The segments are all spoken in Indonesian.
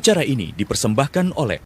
Acara ini dipersembahkan oleh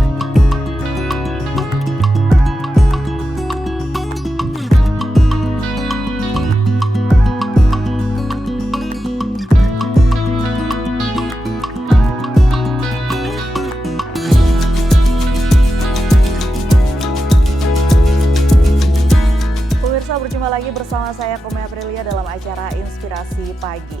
Berjumpa lagi bersama saya Komi Aprilia dalam acara Inspirasi Pagi.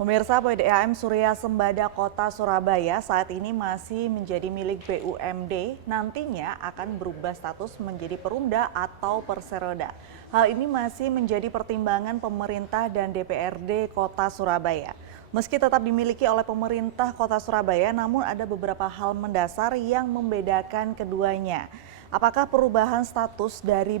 Pemirsa, PDAM Surya Sembada Kota Surabaya saat ini masih menjadi milik BUMD, nantinya akan berubah status menjadi Perumda atau Perseroda. Hal ini masih menjadi pertimbangan pemerintah dan DPRD Kota Surabaya. Meski tetap dimiliki oleh pemerintah Kota Surabaya, namun ada beberapa hal mendasar yang membedakan keduanya. Apakah perubahan status dari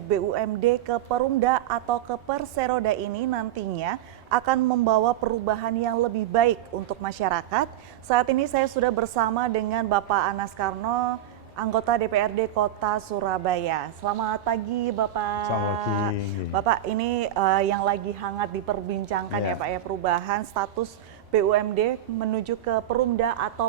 BUMD ke Perumda atau ke Perseroda ini nantinya akan membawa perubahan yang lebih baik untuk masyarakat? Saat ini saya sudah bersama dengan Bapak Anas Karno, anggota DPRD Kota Surabaya. Selamat pagi Bapak. Selamat pagi. Bapak, ini yang lagi hangat diperbincangkan ya Pak ya, perubahan status BUMD menuju ke Perumda atau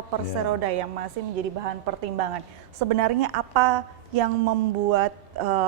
Perseroda yang masih menjadi bahan pertimbangan. Sebenarnya apa yang membuat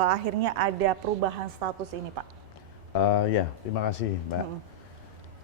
akhirnya ada perubahan status ini, Pak? Ya, terima kasih, Mbak.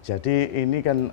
Jadi ini kan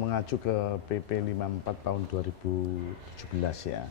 mengacu ke PP 54 tahun 2017 ya.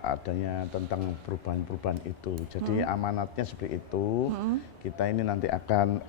Adanya tentang perubahan-perubahan itu. Jadi amanatnya seperti itu. Kita ini nanti akan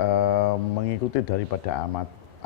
mengikuti daripada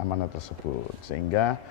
amanat tersebut. Sehingga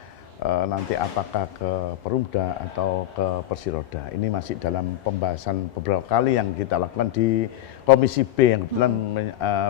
nanti apakah ke Perumda atau ke Perseroda, ini masih dalam pembahasan beberapa kali yang kita lakukan di Komisi B yang kebetulan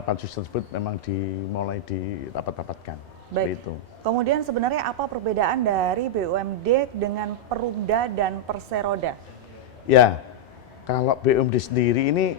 pansus tersebut memang dimulai dirapat-rapatkan. Baik. Itu. Kemudian sebenarnya apa perbedaan dari BUMD dengan Perumda dan Perseroda? Ya, kalau BUMD sendiri ini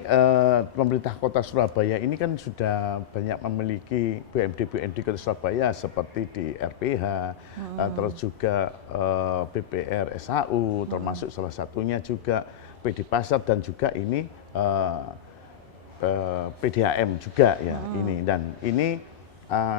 pemerintah Kota Surabaya ini kan sudah banyak memiliki BUMD Kota Surabaya seperti di RPH, terus juga BPR SAU, termasuk salah satunya juga PD Pasar dan juga ini PDAM juga ya ini, dan ini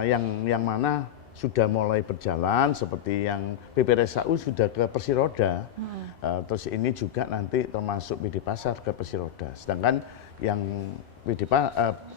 yang mana sudah mulai berjalan seperti yang BPR SAU sudah ke Perseroda, terus ini juga nanti termasuk PD Pasar ke Perseroda. Sedangkan yang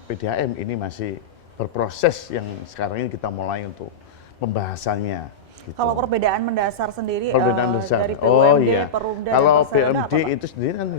PDAM ini masih berproses yang sekarang ini kita mulai untuk pembahasannya. Gitu. Kalau perbedaan mendasar sendiri dasar. dari BUMD, Perumda, kalau dan Perseroda BUMD apa, itu sendiri kan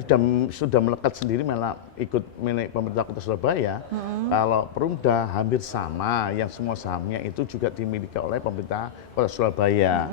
sudah melekat sendiri malah ikut milik pemerintah Kota Surabaya. Kalau Perumda hampir sama, yang semua sahamnya itu juga dimiliki oleh pemerintah Kota Surabaya.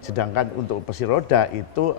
Sedangkan untuk Perseroda itu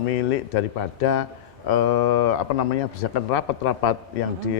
milik daripada berdasarkan rapat-rapat yang di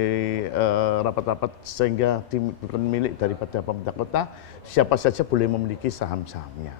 rapat-rapat sehingga bukan milik daripada pemerintah kota, siapa saja boleh memiliki saham-sahamnya.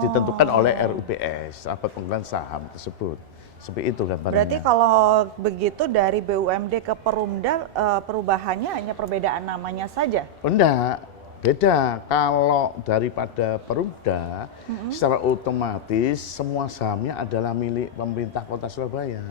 Ditentukan oleh RUPS, rapat penggunaan saham tersebut. Seperti itu gambarnya. Berarti kalau begitu dari BUMD ke Perumda perubahannya hanya perbedaan namanya saja? Enggak. Beda, kalau daripada Perumda, secara otomatis semua sahamnya adalah milik pemerintah Kota Surabaya.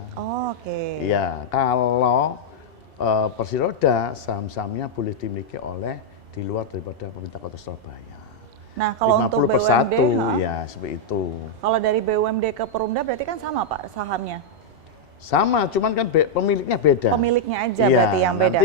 Oke. Ya, kalau Perseroda, saham-sahamnya boleh dimiliki oleh di luar daripada pemerintah Kota Surabaya. Nah, kalau untuk 50/1, BUMD, ya seperti itu. kalau dari BUMD ke Perumda berarti kan sama Pak sahamnya? Sama, cuman kan pemiliknya beda. Pemiliknya aja Ya, berarti yang beda?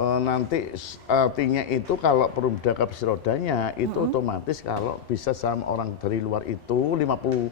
Nanti artinya itu kalau Perumda ke Perserodanya itu otomatis kalau bisa saham orang dari luar itu 50+1,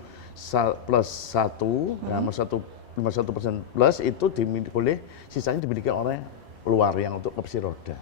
51% plus itu boleh sisanya dimiliki oleh luar yang untuk ke Perseroda.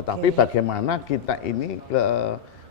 Tetapi bagaimana kita ini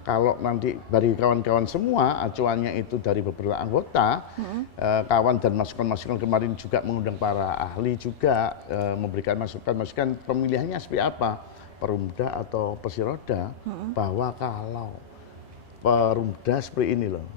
kalau nanti dari kawan-kawan semua acuannya itu dari beberapa anggota, kawan dan masukan-masukan kemarin juga mengundang para ahli juga memberikan masukan-masukan pemilihannya seperti apa, Perumda atau Perseroda, bahwa kalau Perumda seperti ini loh,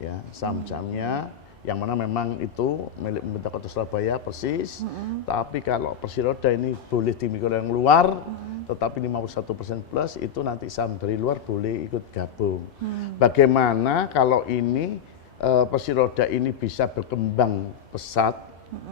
ya saham-sahamnya yang mana memang itu milik pemerintah Kota Surabaya persis. Tapi kalau kursi roda ini boleh dimiliki oleh yang luar, tetapi 51% plus itu nanti saham dari luar boleh ikut gabung. Bagaimana kalau ini kursi roda ini bisa berkembang pesat,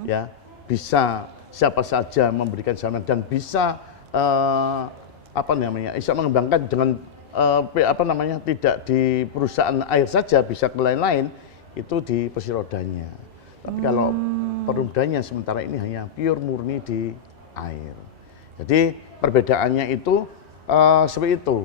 ya bisa siapa saja memberikan saham dan bisa bisa mengembangkan dengan tidak di perusahaan air saja, bisa ke lain-lain, itu di kursi rodanya. Tapi kalau perumdanya sementara ini hanya pure murni di air. Jadi perbedaannya itu seperti itu.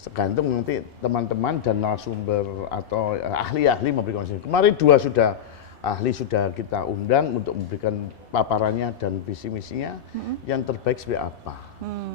Tergantung nanti teman-teman dan narasumber atau ahli-ahli memberikan informasi. Kemarin 2 ahli sudah kita undang untuk memberikan paparannya dan visi misinya yang terbaik seperti apa.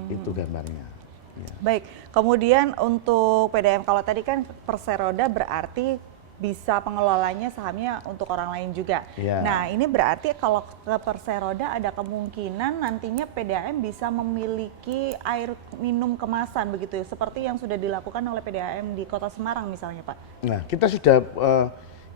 Itu gambarnya. Ya. Baik, kemudian untuk PDAM, kalau tadi kan Perseroda berarti bisa pengelolanya sahamnya untuk orang lain juga. Ya. Nah, ini berarti kalau ke Perseroda ada kemungkinan nantinya PDAM bisa memiliki air minum kemasan begitu ya, seperti yang sudah dilakukan oleh PDAM di Kota Semarang misalnya, Pak. Nah, kita sudah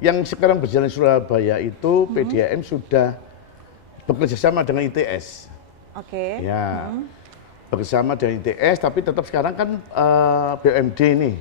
yang sekarang berjalan di Surabaya itu PDAM sudah bekerja sama dengan ITS. Oke. Ya. Bersama dengan ITS, tapi tetap sekarang kan BUMD ini,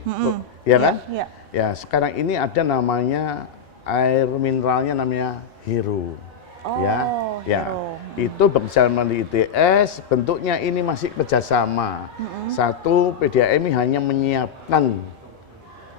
ya kan? Iya. Ya, sekarang ini ada namanya air mineralnya namanya Hero. Oh, Hero. Itu bersama di ITS, bentuknya ini masih kerjasama. Satu, PDAM hanya menyiapkan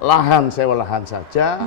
lahan, sewa lahan saja,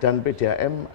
dan PDAM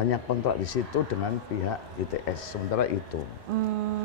hanya kontrak di situ dengan pihak ITS, sementara itu.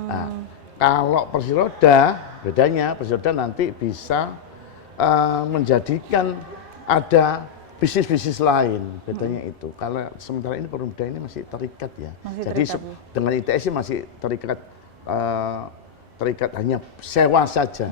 Nah, kalau Persiroda, bedanya Persiroda nanti bisa menjadikan ada bisnis-bisnis lain, bedanya itu. Kalau sementara ini Perumda ini masih terikat ya. Jadi dengan ITS masih terikat hanya sewa saja,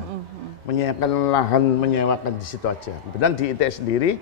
menyewakan lahan, menyewakan di situ aja. Kemudian di ITS sendiri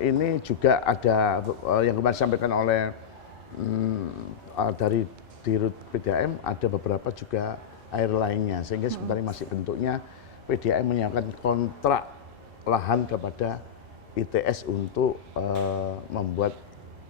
ini juga ada yang kemarin disampaikan oleh dari Dirut PDAM, ada beberapa juga air lainnya, sehingga sebenarnya masih bentuknya PDAM menyiapkan kontrak lahan kepada ITS untuk membuat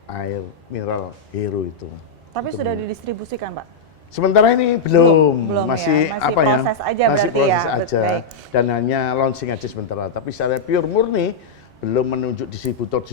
air mineral Hero itu. Tapi itu sudah didistribusikan, Pak? Sementara ini belum masih proses aja masih berarti proses ya. aja. Dan hanya launching aja sementara. Tapi secara pure murni belum menunjuk distributor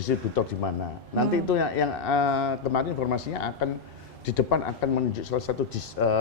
di mana. Nanti itu yang kemarin informasinya akan di depan akan menunjuk salah satu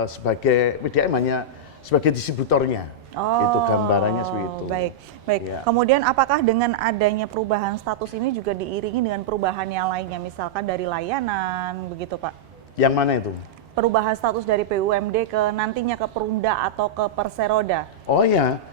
sebagai PDAM hanya sebagai distributornya. Itu gambarannya seperti itu. Baik. Ya. Kemudian apakah dengan adanya perubahan status ini juga diiringi dengan perubahan yang lainnya, misalkan dari layanan begitu, Pak? Yang mana itu? Perubahan status dari PUMD ke nantinya ke Perumda atau ke Perseroda? Oh ya,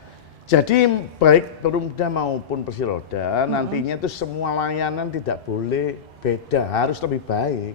jadi baik Perumda maupun Persiroda nantinya itu semua layanan tidak boleh beda, harus lebih baik.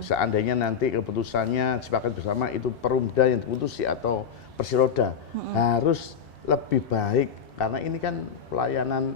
Seandainya nanti keputusannya disepakati bersama itu Perumda yang diputusi atau Persiroda, harus lebih baik karena ini kan pelayanan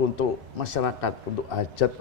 untuk masyarakat, untuk hajat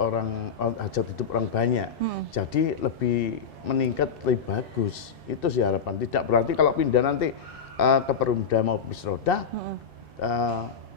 hidup orang banyak. Jadi lebih meningkat, lebih bagus. Itu sih harapan. Tidak berarti kalau pindah nanti ke Perumda maupun Persiroda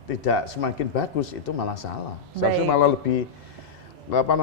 tidak semakin bagus, itu malah salah. Seharusnya malah lebih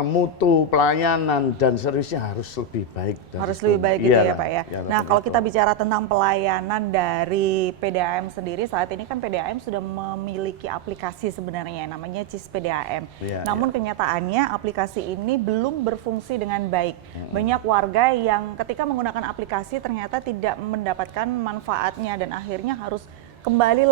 mutu pelayanan dan servisnya harus lebih baik. Harus lebih baik gitu ya, Pak ya. Nah, kalau kita bicara tentang pelayanan dari PDAM sendiri, saat ini kan PDAM sudah memiliki aplikasi sebenarnya namanya CIS PDAM. Namun kenyataannya aplikasi ini belum berfungsi dengan baik. Banyak warga yang ketika menggunakan aplikasi ternyata tidak mendapatkan manfaatnya dan akhirnya harus kembali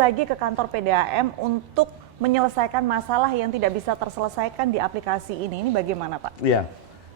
lagi ke kantor PDAM untuk menyelesaikan masalah yang tidak bisa terselesaikan di aplikasi ini. Ini bagaimana, Pak? Iya,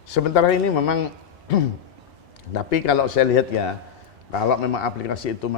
sementara ini memang, tapi kalau saya lihat ya, kalau memang aplikasi itu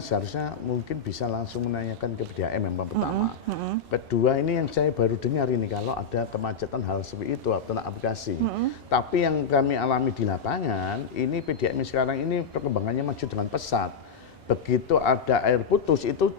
seharusnya mungkin bisa langsung menanyakan ke PDAM yang pertama. Kedua, ini yang saya baru dengar ini, kalau ada kemacetan hal seperti itu tentang aplikasi. Tapi yang kami alami di lapangan, ini PDAM sekarang ini perkembangannya maju dengan pesat. Begitu ada air putus itu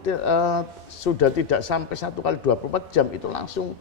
sudah tidak sampai 1 kali 24 jam itu langsung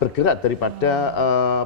bergerak daripada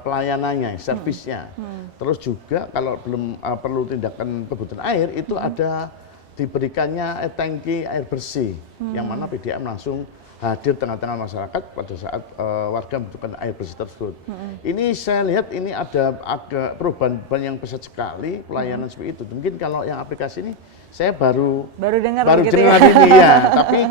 pelayanannya, servisnya. Terus juga kalau belum perlu tindakan kebutuhan air itu ada diberikannya tangki air bersih yang mana PDAM langsung hadir tengah-tengah masyarakat pada saat warga membutuhkan air bersih tersebut. Ini saya lihat ini ada agak perubahan yang besar sekali pelayanan seperti itu. Mungkin kalau yang aplikasi ini saya baru dengar dengar ya. ini ya. Tapi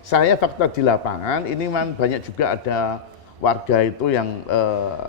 saya fakta di lapangan ini banyak juga ada warga itu yang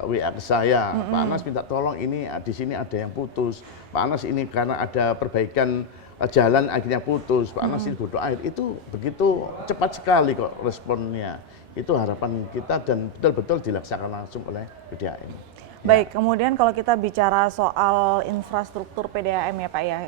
WA ke saya, Pak Anas minta tolong ini di sini ada yang putus, Pak Anas ini karena ada perbaikan jalan akhirnya putus, Pak Anas ini butuh air. Itu begitu cepat sekali kok responnya. Itu harapan kita dan betul-betul dilaksanakan langsung oleh PDAM. Baik, kemudian kalau kita bicara soal infrastruktur PDAM ya Pak ya,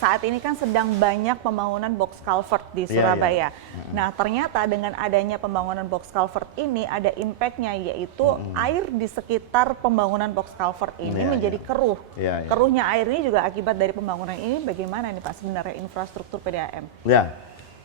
saat ini kan sedang banyak pembangunan box culvert di Surabaya. Nah ternyata dengan adanya pembangunan box culvert ini ada impact-nya, yaitu air di sekitar pembangunan box culvert ini menjadi keruh. Keruhnya air ini juga akibat dari pembangunan ini. Bagaimana nih Pak sebenarnya infrastruktur PDAM? Ya,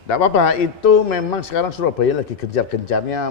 tidak apa-apa, itu memang sekarang Surabaya lagi gencar-gencarnya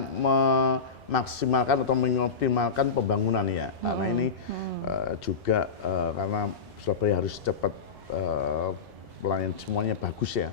maksimalkan atau mengoptimalkan pembangunan ya, karena ini juga karena Surabaya harus cepat pelayanan semuanya bagus ya.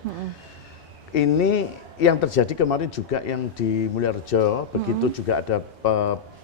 Ini yang terjadi kemarin juga yang di Mulyorejo, begitu juga ada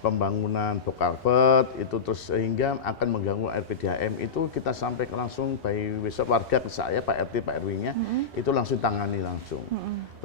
pembangunan box culvert itu terus sehingga akan mengganggu air PDAM. Itu kita sampaikan langsung by besok warga ke saya, Pak RT, Pak RW-nya itu langsung tangani langsung.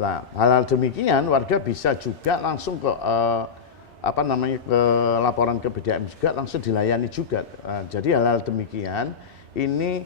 Nah, hal-hal demikian warga bisa juga langsung ke ke laporan ke PDAM juga langsung dilayani juga. Jadi hal-hal demikian ini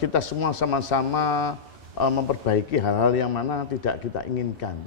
kita semua sama-sama memperbaiki hal-hal yang mana tidak kita inginkan.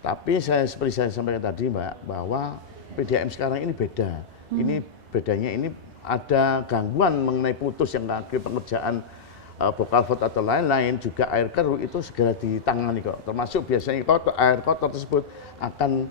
Tapi seperti saya sampaikan tadi Mbak, bahwa PDAM sekarang ini beda. Ini bedanya ini ada gangguan mengenai putus yang akibat pengerjaan box culvert atau lain-lain, juga air keruh itu segera ditangani kok. Termasuk biasanya air kotor tersebut akan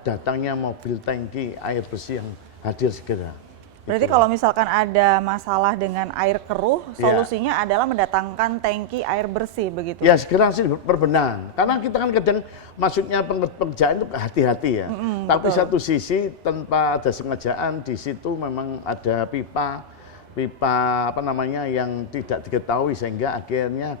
datangnya mobil tangki air bersih yang hadir segera. Berarti kalau misalkan ada masalah dengan air keruh, solusinya adalah mendatangkan tangki air bersih begitu? Ya segera sih berbenah. Karena kita kan kadang maksudnya pengerjaan itu hati-hati ya. Tapi betul. Satu sisi tanpa ada sengajaan di situ memang ada pipa yang tidak diketahui sehingga akhirnya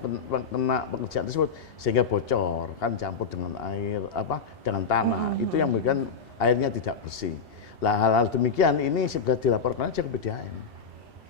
kena pengerjaan tersebut sehingga bocor kan campur dengan air dengan tanah itu yang membuat airnya tidak bersih. Lah hal-hal demikian ini sudah dilaporkan aja ke PDAM.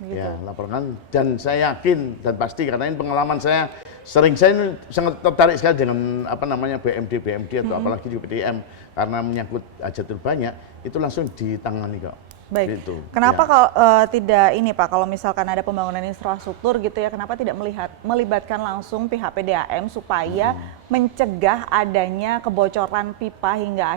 Ya, laporkan dan saya yakin dan pasti karena ini pengalaman saya ini sangat tertarik sekali dengan BMD atau apalagi di PDAM karena menyangkut hajatul banyak itu langsung ditangani kok. Baik, gitu. Kenapa kalau tidak ini Pak, kalau misalkan ada pembangunan infrastruktur gitu ya, kenapa tidak melibatkan langsung pihak PDAM supaya mencegah adanya kebocoran pipa hingga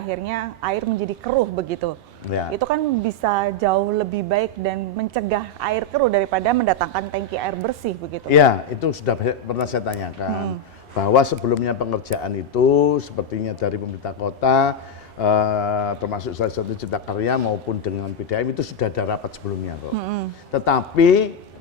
akhirnya air menjadi keruh begitu? Itu kan bisa jauh lebih baik dan mencegah air keruh daripada mendatangkan tangki air bersih begitu? Ya, itu sudah pernah saya tanyakan bahwa sebelumnya pengerjaan itu sepertinya dari pemerintah kota termasuk salah satu Cipta Karya maupun dengan PDAM itu sudah ada rapat sebelumnya kok. Tetapi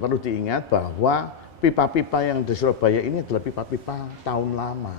perlu diingat bahwa pipa-pipa yang di Surabaya ini adalah pipa-pipa tahun lama.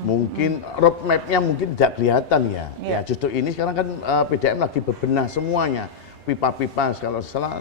Mungkin roadmap-nya mungkin tidak kelihatan ya. Ya justru ini sekarang kan PDAM lagi berbenah semuanya. Pipa-pipa kalau salah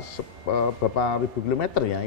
berapa ribu kilometer ya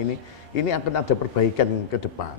ini akan ada perbaikan ke depan.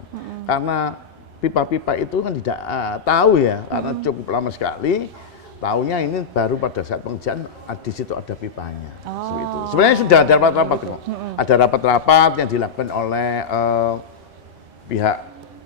Karena pipa-pipa itu kan tidak tahu ya karena cukup lama sekali. Tahunya ini baru pada saat pengerjaan di situ ada pipanya. Itu. Sebenarnya sudah ada rapat-rapat kok. Ada rapat-rapat yang dilakukan oleh pihak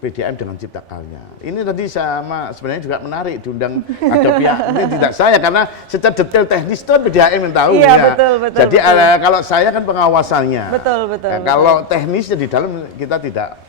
PDAM dengan Cipta Karya. Ini tadi sebenarnya juga menarik diundang ada pihak ini tidak saya karena secara detail teknis itu PDAM yang tahu ya. Betul. Jadi kalau saya kan pengawasannya. Betul. Kalau teknisnya di dalam kita tidak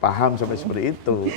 paham sampai seperti itu.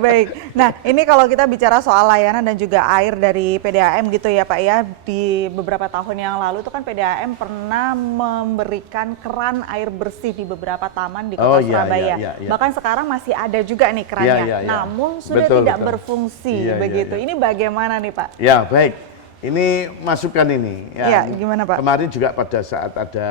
Baik. Nah, ini kalau kita bicara soal layanan dan juga air dari PDAM gitu ya Pak ya, di beberapa tahun yang lalu itu kan PDAM pernah memberikan keran air bersih di beberapa taman di kota Surabaya. Bahkan sekarang masih ada juga nih kerannya, namun sudah tidak berfungsi begitu. Ini bagaimana nih Pak? Ya, baik. Ini masukan ini. Ya, gimana Pak? Kemarin juga pada saat ada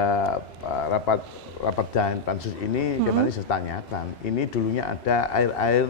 rapat dan pansus ini kemarin saya tanyakan, ini dulunya ada air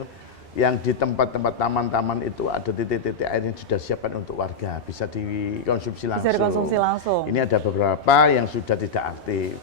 yang di tempat-tempat taman-taman itu ada titik-titik air yang sudah siapkan untuk warga, bisa dikonsumsi langsung. Bisa dikonsumsi langsung. Ini ada beberapa yang sudah tidak aktif.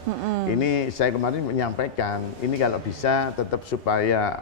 Ini saya kemarin menyampaikan, ini kalau bisa tetap supaya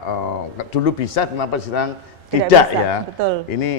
dulu bisa, kenapa sekarang tidak bisa, ya. betul. Ini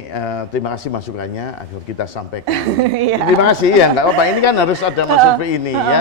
terima kasih masukannya agar kita sampaikan. Terima kasih ya, nggak apa-apa. Ini kan harus ada masukan ini ya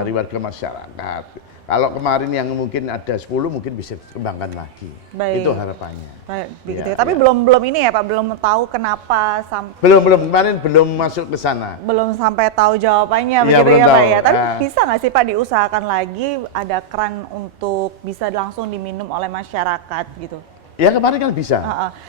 dari warga masyarakat. Kalau kemarin yang mungkin ada 10 mungkin bisa dikembangkan lagi. Baik. Itu harapannya. Baik, begitu Ya, ya. Tapi ya. belum ini ya Pak, belum tahu kenapa Belum kemarin belum masuk ke sana. belum sampai tahu jawabannya Iya, begitu belum ya Pak tahu. ya. Tapi bisa nggak sih Pak diusahakan lagi ada keran untuk bisa langsung diminum oleh masyarakat gitu? Ya kemarin kan bisa.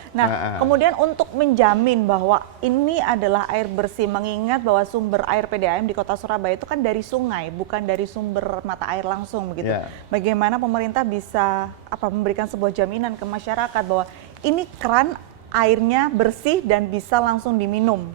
Nah, kemudian untuk menjamin bahwa ini adalah air bersih, mengingat bahwa sumber air PDAM di Kota Surabaya itu kan dari sungai, bukan dari sumber mata air langsung begitu. Ya. Bagaimana pemerintah bisa memberikan sebuah jaminan ke masyarakat bahwa ini keran airnya bersih dan bisa langsung diminum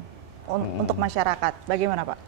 untuk masyarakat. Bagaimana Pak?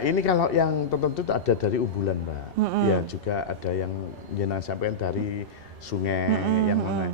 Ini kalau yang tertentu itu ada dari umbulan, Mbak. Ya juga ada yang jenazah sampai dari sungai yang mana.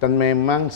Dan memang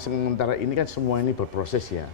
sementara ini kan semua ini berproses ya.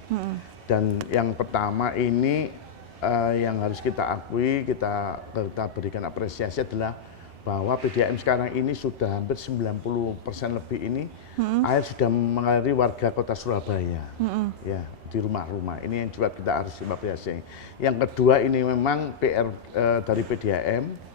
Dan yang pertama ini yang harus kita akui, kita berikan apresiasi adalah bahwa PDAM sekarang ini sudah hampir 90% lebih ini air sudah mengaliri warga Kota Surabaya. Ya, di rumah-rumah. Ini yang juga kita harus apresiasi. Yang kedua ini memang PR dari PDAM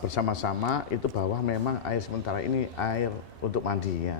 bersama-sama itu bahwa memang air sementara ini air untuk mandi ya.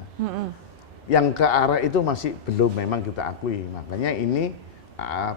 Yang ke arah itu masih belum memang kita akui. Makanya ini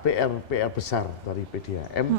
PR besar dari PDAM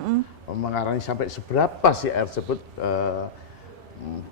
mengarahnya sampai seberapa sih air tersebut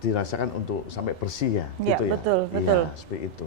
dirasakan untuk sampai bersih ya. Ya, gitu betul, ya. betul. Ya, seperti itu.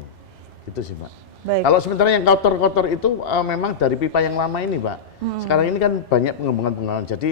Itu sih Mbak. Baik. Kalau sementara yang kotor-kotor itu memang dari pipa yang lama ini Mbak. Sekarang ini kan banyak pengembangan-pengembangan. Jadi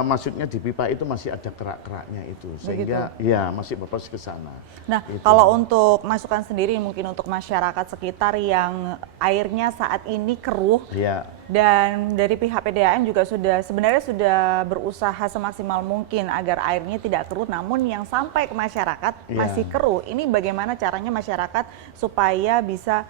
maksudnya di pipa itu masih ada kerak-keraknya itu, sehingga ya masih berproses ke sana. Nah, Gitu. kalau untuk masukan sendiri mungkin untuk masyarakat sekitar yang airnya saat ini keruh, Ya. dan dari pihak PDAM juga sebenarnya sudah berusaha semaksimal mungkin agar airnya tidak keruh, namun yang sampai ke masyarakat masih keruh. Ini bagaimana caranya masyarakat supaya bisa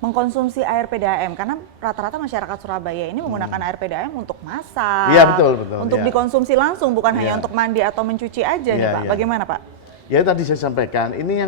mengkonsumsi air PDAM, karena rata-rata masyarakat Surabaya ini menggunakan air PDAM untuk masak, Iya, betul, untuk ya. dikonsumsi langsung, bukan hanya Iya. untuk mandi atau mencuci aja nih Iya, Pak. iya. Bagaimana Pak? Ya tadi saya sampaikan, ini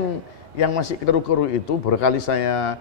yang masih keruh-keruh itu berkali saya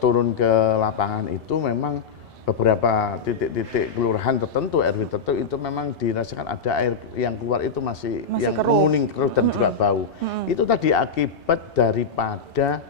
turun ke lapangan itu memang beberapa titik-titik kelurahan tertentu, RW tertentu itu memang dirasakan ada air yang keluar itu masih yang keruh. menguning keruh dan juga bau. Itu tadi akibat daripada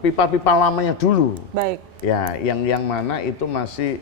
pipa-pipa lamanya dulu. Baik. Ya, yang mana itu masih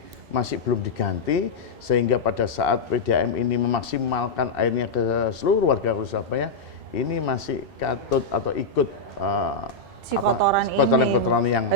belum diganti, sehingga pada saat PDAM ini memaksimalkan airnya ke seluruh warga Surabaya, ini masih katut atau ikut kotoran yang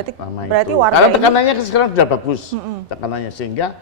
berarti itu. warga Karena ini tekanannya sekarang sudah bagus, tekanannya, sehingga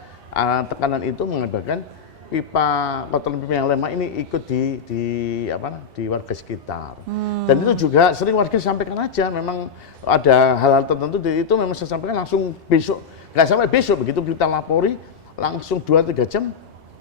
tekanan itu mengakibatkan pipa kotoran pipa yang lama ini ikut di warga sekitar. Dan itu juga sering warga sampaikan aja, memang ada hal-hal tertentu itu memang saya sampaikan langsung besok, nggak sampai besok begitu kita lapori langsung 2-3 jam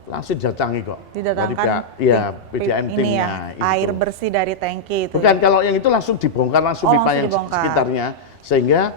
langsung didatangi kok. Didatangkan PDAM ini timnya ya, air bersih dari tangki itu. Bukan, kalau yang itu langsung dibongkar langsung pipa yang sekitarnya, sehingga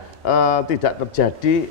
tidak terjadi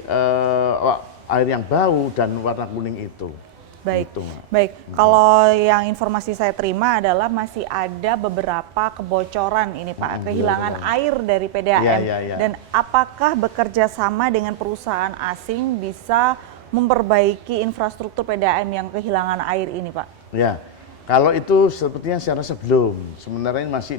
air yang bau dan warna kuning itu. Baik, Gitu. baik. Kalau yang informasi saya terima adalah masih ada beberapa kebocoran ini Pak, kehilangan air dari PDAM. Ya. Dan apakah bekerja sama dengan perusahaan asing bisa memperbaiki infrastruktur PDAM yang kehilangan air ini Pak? Ya, kalau itu sepertinya saya rasa belum. Sebenarnya masih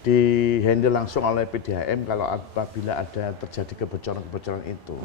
di handle langsung oleh PDAM kalau apabila ada terjadi kebocoran-kebocoran itu.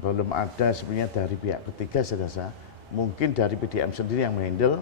Belum ada sebenarnya dari pihak ketiga saya rasa. Mungkin dari PDAM sendiri yang menghandle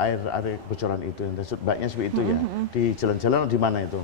air kebocoran itu. Baiknya seperti itu ya. Di jalan-jalan atau di mana itu?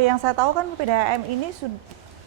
Yang saya tahu kan PDAM ini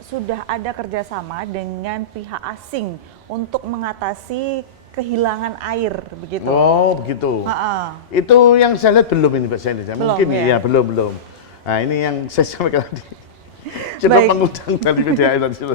sudah ada kerjasama dengan pihak asing untuk mengatasi kehilangan air begitu. Oh begitu. Itu yang saya lihat belum ini Pak Saya. Mungkin ya belum. Nah ini yang saya sampaikan tadi. Coba mengundang dari PDAM tadi.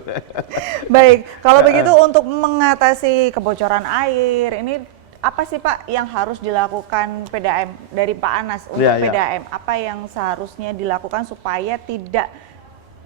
Baik, kalau begitu untuk mengatasi kebocoran air ini Apa sih Pak yang harus dilakukan PDAM dari Pak Anas untuk Iya, iya. PDAM? Apa yang seharusnya dilakukan supaya tidak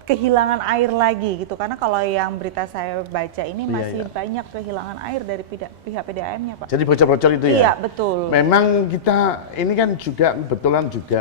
kehilangan air lagi gitu? Karena kalau yang berita saya baca ini Iya, masih iya. banyak kehilangan air dari pihak PDAM-nya Pak. Jadi bocor-bocor itu ya? Iya betul. Memang kita ini kan juga kebetulan juga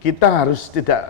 kita harus tidak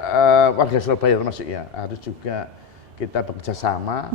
warga Surabaya termasuk ya harus juga kita bekerja sama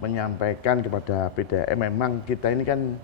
menyampaikan kepada PDAM. Memang kita ini kan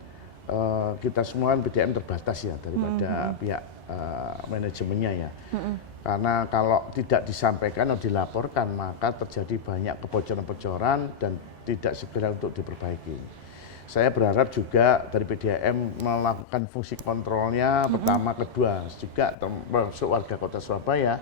kita semua kan PDAM terbatas ya daripada pihak manajemennya ya. Karena kalau tidak disampaikan atau dilaporkan maka terjadi banyak kebocoran-kebocoran dan tidak segera untuk diperbaiki. Saya berharap juga dari PDAM melakukan fungsi kontrolnya pertama, kedua juga termasuk warga Kota Surabaya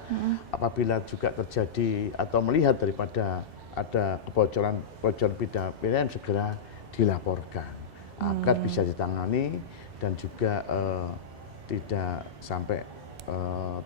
apabila juga terjadi atau melihat daripada ada kebocoran PDAM segera dilaporkan agar bisa ditangani dan juga tidak sampai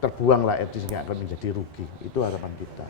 terbuanglah air sehingga akan menjadi rugi. Itu harapan kita.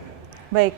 Baik.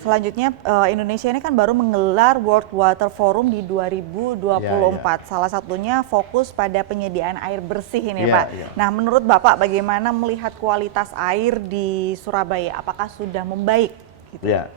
Selanjutnya Indonesia ini kan baru menggelar World Water Forum di 2024. Ya. Salah satunya fokus pada penyediaan air bersih ini Ya, Pak. ya. Nah menurut Bapak bagaimana melihat kualitas air di Surabaya? Apakah sudah membaik? Gitu? Ya,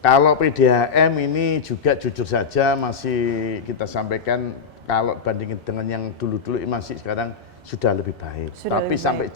kalau PDAM ini juga jujur saja masih kita sampaikan kalau bandingin dengan yang dulu-dulu masih sekarang sudah lebih baik. Sudah Tapi lebih sampai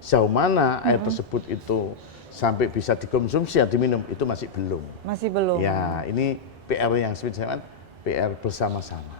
jauh mana air tersebut itu sampai bisa dikonsumsi atau diminum itu masih belum. Masih belum. Ya, ini PR yang sebenarnya PR bersama-sama.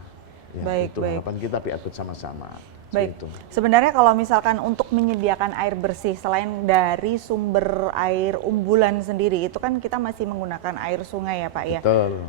Ya, Baik, itu baik. harapan kita PR bersama-sama. Baik, Itu. sebenarnya kalau misalkan untuk menyediakan air bersih selain dari sumber air umbulan sendiri itu kan kita masih menggunakan air sungai ya Pak ya. Betul.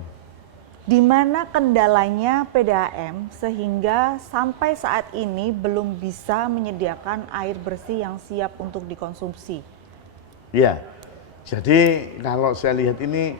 Di mana kendalanya PDAM sehingga sampai saat ini belum bisa menyediakan air bersih yang siap untuk dikonsumsi? Ya, jadi kalau saya lihat ini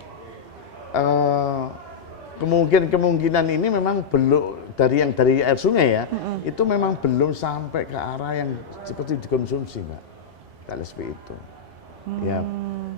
kemungkinan ini memang belum dari air sungai ya, itu memang belum sampai ke arah yang seperti dikonsumsi Mbak, kalau seperti itu. Ya,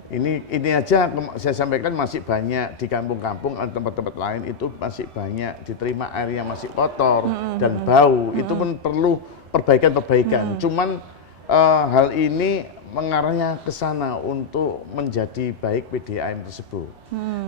ini aja saya sampaikan masih banyak di kampung-kampung atau tempat-tempat lain itu masih banyak diterima air yang masih kotor dan bau. Itu pun perlu perbaikan. Cuman hal ini mengarahnya ke sana untuk menjadi baik PDAM tersebut.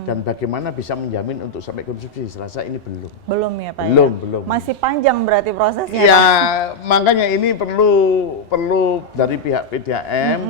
Dan bagaimana bisa menjamin untuk sampai konsumsi, saya rasa ini belum. Belum ya Pak? Belum. Masih panjang berarti prosesnya Ya, Pak? makanya ini perlu dari pihak PDAM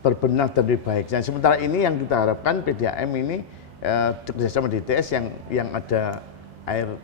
berbenah dan lebih baik. Dan sementara ini yang kita harapkan PDAM ini kerjasama DTS yang ada air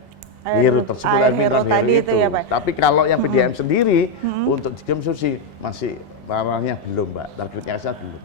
hero tersebut, air mineral hero tadi itu ya, Pak. Tapi kalau yang PDAM sendiri untuk dikonsumsi masih barangnya belum, Mbak. Targetnya saat belum.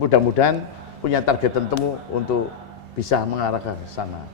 Mudah-mudahan punya target tertentu untuk bisa mengarah ke sana.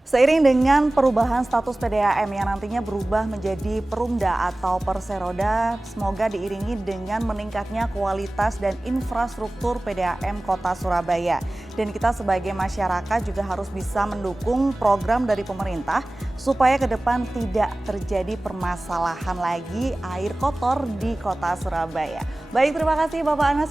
Seiring dengan perubahan status PDAM yang nantinya berubah menjadi Perumda atau Perseroda, semoga diiringi dengan meningkatnya kualitas dan infrastruktur PDAM Kota Surabaya. Dan kita sebagai masyarakat juga harus bisa mendukung program dari pemerintah supaya ke depan tidak terjadi permasalahan lagi air kotor di Kota Surabaya. Baik, terima kasih Bapak Anas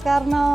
Karno.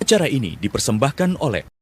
Acara ini dipersembahkan oleh